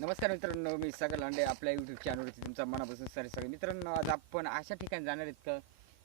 नमस्कार मित्रांनो, मी सागर लांडे आपल्या यूट्यूब चॅनलवरती तुमचा मनापासून सगळे मित्रांनो. आज आपण अशा ठिकाणी जाणार आहेत का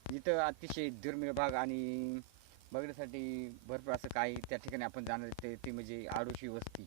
जिथं अतिशय दुर्मिळ भाग आणि बघण्यासाठी भरपूर असं काही त्या ठिकाणी आपण जाणार आहेत. ते म्हणजे आडोशी वस्ती.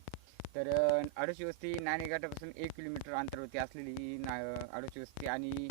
तर आडोशी वस्ती नाणेघाटापासून 1 किलोमीटर अंतरावरती असलेली ही आडोशी वस्ती आणि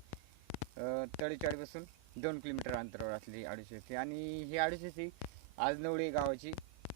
तळेचाळीपासून 2 किलोमीटर अंतरावर असलेली आडोशी वस्ती. आणि ही आडोशी वस्ती आजनवळे गावाची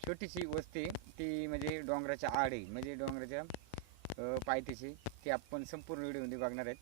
छोटीशी वस्ती, ती म्हणजे डोंगराच्या आड आहे, म्हणजे डोंगराच्या पायथ्याशी. ते आपण संपूर्ण व्हिडिओमध्ये बघणार आहेत.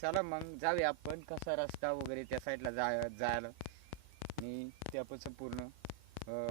चला मग जाऊया आपण, कसा रस्ता वगैरे त्या साईडला जायला आणि ते आपण संपूर्ण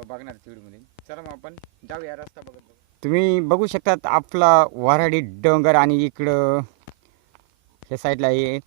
बघणार व्हिडिओमध्ये. चला मग आपण जाऊया, रस्ता बघत बघू. तुम्ही बघू शकतात आपला वऱ्हाडी डोंगर आणि इकडं ह्या साईडला आहे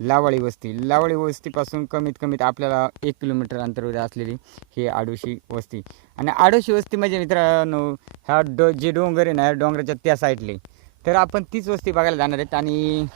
लावळी वस्ती. लावळी वस्तीपासून कमीत कमीत आपल्याला 1 किलोमीटर अंतरावर असलेली ही आडोशी वस्ती. आणि आडोशी वस्ती म्हणजे मित्रांनो, ह्या जे डोंगर आहे ना, डोंगराच्या त्या साईडले, तर आपण तीच वस्ती बघायला जाणार आहेत. आणि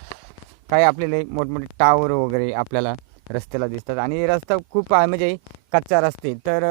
काही आपल्याला मोठमोठे टावर वगैरे आपल्याला रस्त्याला दिसतात. आणि रस्ता खूप आहे, म्हणजे कच्चा रस्ते. तर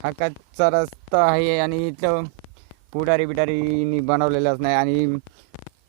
हा कच्चा रस्ता आहे आणि इथं पुढारी बिडारीनी बनवलेलाच नाही. आणि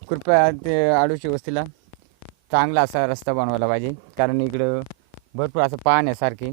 कृपया ते आडोशी वस्तीला चांगला असा रस्ता बनवायला पाहिजे, कारण इकडं भरपूर असं पाहण्यासारखे.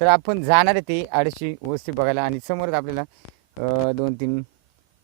तर आपण जाणार आहे ते आडोशी वस्ती बघायला. आणि समोरच आपल्याला 2-3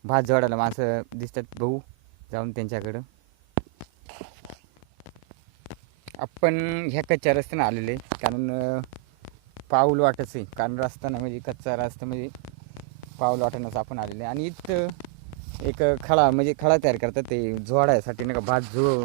भात जोडायला माणसं दिसतात. बघू जाऊन त्यांच्याकडं. आपण ह्या कच्च्या रस्त्यानं आलेले, कारण पाऊल वाटच आहे, कारण रस्ता ना म्हणजे कच्चा रस्ता, म्हणजे पाऊल वाटणंच आपण आलेले. आणि इथं एक खळा, म्हणजे खळा तयार करतात ते जोडायसाठी, नाही का.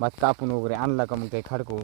भात कापून वगैरे आणला का मग ते खडको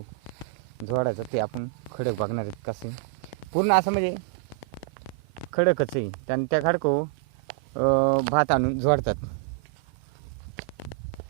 जोडायचं, ते आपण खडक बघणार आहेत कसे. पूर्ण असं म्हणजे खडकच आहे, त्यानं त्या खडको भात आणून जोडतात.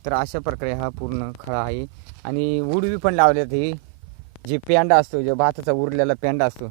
तर अशा प्रकारे हा पूर्ण खळा आहे. आणि उडवी पण लावल्यात. ही जी पेंडा असतो, जो भाताचा उरलेला पेंडा असतो,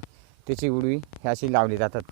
त्याची उडवी ही अशी लावली जातात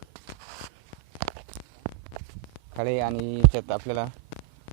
खळे. आणि त्यात आपल्याला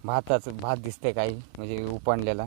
भात दिसतंय काही, म्हणजे उपाडलेला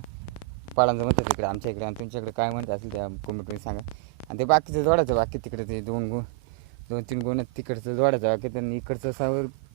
पाळांचं म्हणतात तिकडे, आमच्या इकडे. आणि तुमच्याकडे काय म्हणत असेल त्या कमेंटमध्ये सांगा. आणि ते बाकीचं जोडायचं बाकी तिकडे, ते 2-3 गुण तिकडचं जोडायचं बाकी, त्यांनी इकडचं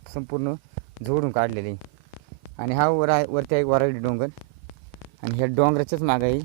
संपूर्ण जोडून काढलेले. आणि हा वरती एक वऱ्हाडी डोंगर, आणि ह्या डोंगराच्याच मागं आहे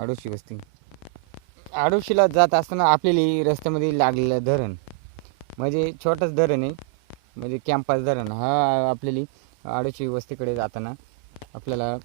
आडोशी वस्ती. आडोशीला जात असताना आपल्याला रस्त्यामध्ये लागलेलं धरण, म्हणजे छोटंच धरण आहे, म्हणजे कॅम्पस धरण. हा आपल्याला आडोशी वस्तीकडे जाताना आपल्याला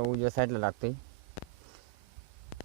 उजव्या साईडला लागते.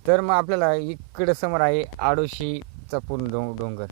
तर मग आपल्याला इकडं समोर आहे आडोशीचा पूर्ण डोंगर,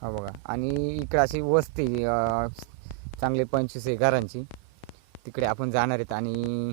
हा बघा. आणि इकडं अशी वस्ती चांगले 25 घरांची, तिकडे आपण जाणार आहेत. आणि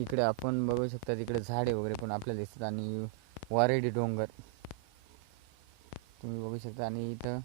इकडे आपण बघू शकता, तिकडे झाडे वगैरे पण आपल्याला दिसतात. आणि वऱ्हाडी डोंगर तुम्ही बघू शकता. आणि इथं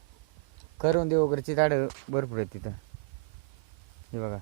करवंदे वगैरेची झाडं भरपूर आहेत तिथं, हे बघा.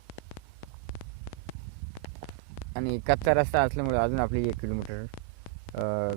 आणि कच्चा रस्ता असल्यामुळे अजून आपली 1 किलोमीटर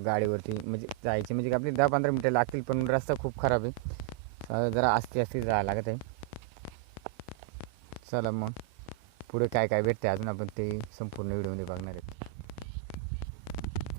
गाडीवरती म्हणजे जायची, म्हणजे आपली 10-15 मिनटं लागतील. पण रस्ता खूप खराब आहे, जरा आस्ते जायला लागत आहे. चला मग पुढे काय काय भेटते अजून आपण ते संपूर्ण व्हिडिओमध्ये बघणार आहेत.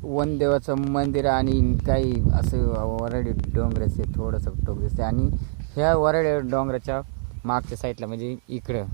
वनदेवाचं मंदिर आणि काही असं वऱ्हाडी डोंगराचे थोडंसं टोक दिसते. आणि ह्या वऱ्हाडी डोंगराच्या मागच्या साईडला, म्हणजे इकडं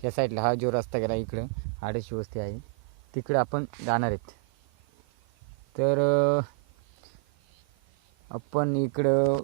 ह्या साईडला हा जो रस्ता गेला, इकडं आडोशी वस्ती आहे, तिकडं आपण जाणार आहेत. तर आपण इकडं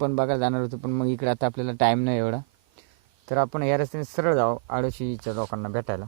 पण बघायला जाणार होतो, पण मग इकडं आता आपल्याला टाईम नाही एवढा. तर आपण या रस्त्याने सरळ जाऊ आडोशीच्या लोकांना भेटायला.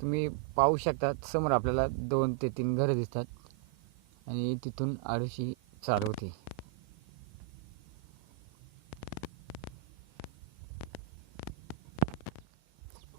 तुम्ही पाहू शकता समोर आपल्याला 2 ते 3 घरं दिसतात, आणि तिथून आडोशी चालू होते.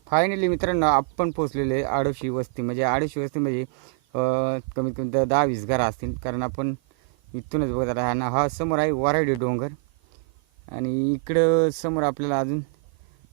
फायनली मित्रांनो, आपण पोचलेले आडोशी वस्ती. म्हणजे आडोशी वस्ती म्हणजे कमीत कमी 10-20 घरं असतील, कारण आपण इथूनच बघत राहा. हा समोर आहे वऱ्हाडी डोंगर, आणि इकडं समोर आपल्याला अजून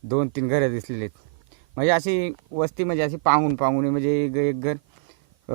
2-3 घरं दिसलेली आहेत. म्हणजे अशी वस्ती, म्हणजे अशी पांगून म्हणजे एक घर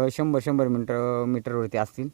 100 मीटरवरती असतील.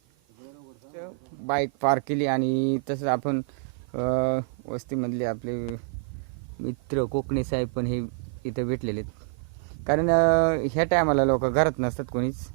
बाईक पार्क केली, आणि तसंच आपण वस्तीमधले आपले मित्र कोकणे साहेब पण हे इथं भेटलेले आहेत. कारण ह्या टायमाला लोक घरात नसतात कोणीच,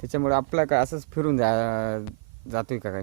त्याच्यामुळे आपला काय असंच फिरून जातोय का काय.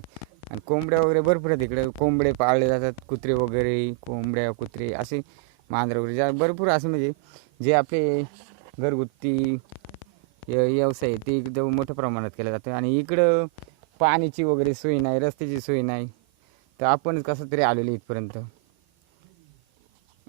आणि कोंबड्या वगैरे भरपूर आहेत इकडे, कोंबडे पाळले जातात, कुत्रे वगैरे, कोंबड्या कुत्रे असे मांजरं वगैरे ज्या भरपूर असं म्हणजे जे आपले घरगुती व्यवसाय आहे ते एकदम मोठ्या प्रमाणात केला जातो. आणि इकडं पाण्याची वगैरे सोय नाही, रस्त्याची सोय नाही, तर आपणच कसं तरी आलेलो इथपर्यंत.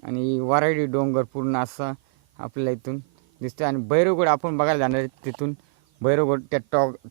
आणि वराडी डोंगर पूर्ण असा आपल्याला इथून दिसतो. आणि भैरवगड आपण बघायला जाणार आहे, तिथून भैरवगड त्या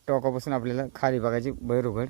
टोकापासून आपल्याला खाली बघायची भैरवगड.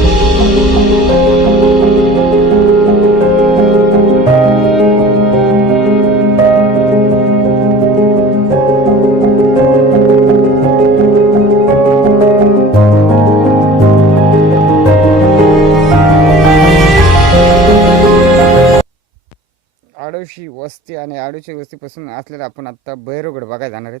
आडोशी वस्ती आणि आडोशी वस्तीपासून असलेला आपण आत्ता भैरवगड बघायला जाणार आहेत.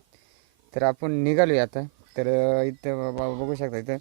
तर आपण निघालो आहे आता. तर इथं बघू शकता, इथं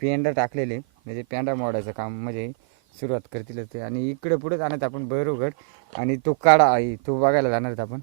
पेंडा टाकलेले, म्हणजे पेंडा मोडायचं काम म्हणजे सुरुवात करतील ते. आणि इकडे पुढे जाणार आपण भैरवगड, आणि तो काडा आहे तो बघायला जाणार आहेत आपण.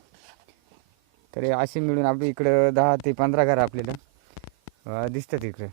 तर असे मिळून आपली इकडं 10 ते 15 घरं आपल्याला दिसतात इकडं.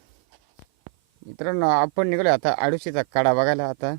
मित्रांनो आपण निघालो आता आडोशीचा काडा बघायला आता.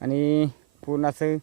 आणि पूर्ण असं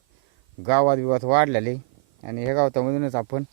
गावात वाढलेले. आणि ह्या गावामधूनच आपण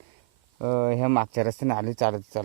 ह्या मागच्या रस्त्याने आलो चालत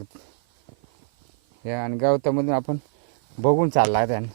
ह्या. आणि गावामधून आपण बघून चालला आहे. आणि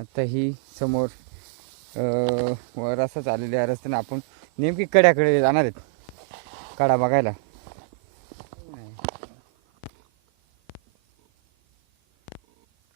आता ही समोर रस्ता चाललेला आहे, रस्त्याने आपण नेमकी कड्याकडे जाणार आहेत काडा बघायला.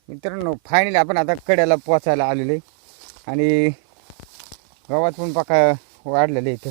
मित्रांनो फायनली आपण आता कड्याला पोचायला आलेले. आणि गावात पण पाका वाढलेले इथं.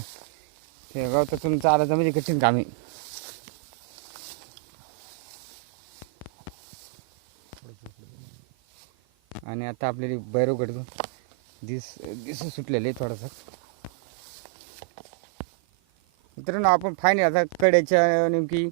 ते गावातून चालायचं म्हणजे कठीण काम आहे. आणि आता आपल्याला भैरवगड दिस सुटलेले थोडासा. मित्रांनो आपण फायनली आता कड्याच्या नेमकी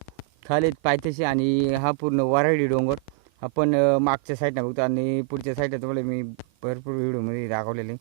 खाली पायथ्याशी, आणि हा पूर्ण वराडी डोंगर आपण मागच्या साईडने बघतो. आणि पुढच्या साईडला तुम्हाला मी भरपूर व्हिडिओमध्ये दाखवलेले.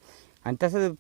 आणि तसंच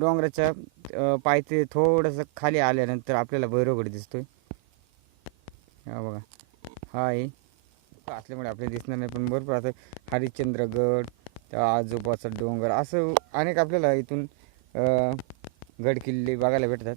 डोंगराच्या पायथ्याशी थोडंसं खाली आल्यानंतर आपल्याला भैरवगड दिसतोय. हा बघा, हा आहे असल्यामुळे आपल्याला दिसणार नाही, पण भरपूर आता हरिश्चंद्रगड, त्या आजोबाचा डोंगर, असं अनेक आपल्याला इथून गड किल्ले बघायला भेटतात.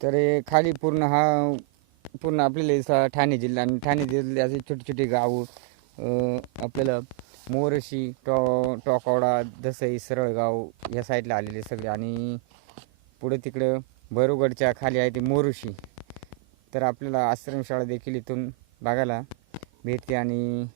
तर खाली पूर्ण आपल्याला ठाणे जिल्हा, आणि ठाणे जिल्ह्याचे छोटी छोटी गावं आपल्याला मोरशी, टोकवडा, दसई, सरळगाव ह्या साईडला आलेले सगळे. आणि पुढे तिकडं भैरवगडच्या खाली आहे ते मोरुशी. तर आपल्याला आश्रमशाळा देखील इथून बघायला भेटते. आणि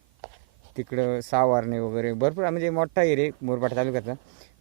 तिकडं सावारणे वगैरे भरपूर म्हणजे मोठा एरिया मुरबाड तालुक्याचा,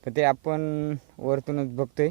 तर ते आपण वरतूनच बघतोय.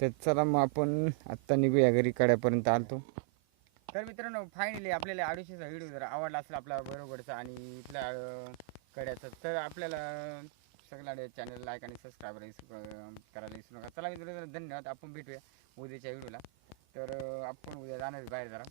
तर चला मग आपण आत्ता निघूया घरी, कड्यापर्यंत आलतो. तर मित्रांनो फायनली आपल्याला आडोशीचा व्हिडिओ जर आवडला असेल आपला भैरवगडचा आणि इथल्या कड्याचा, तर आपल्याला सगळ्या चॅनल लाईक आणि सबस्क्राईब करायला विसरू नका. चला मित्रांनो धन्यवाद. आपण भेटूया उद्याच्या व्हिडिओला. तर आपण उद्या जाणार बाहेर जरा,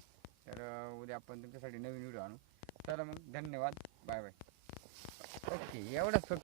तर उद्या आपण तुमच्यासाठी नवीन व्हिडिओ आणू. चला मग धन्यवाद, बाय बाय. ओके, एवढंच फक्त.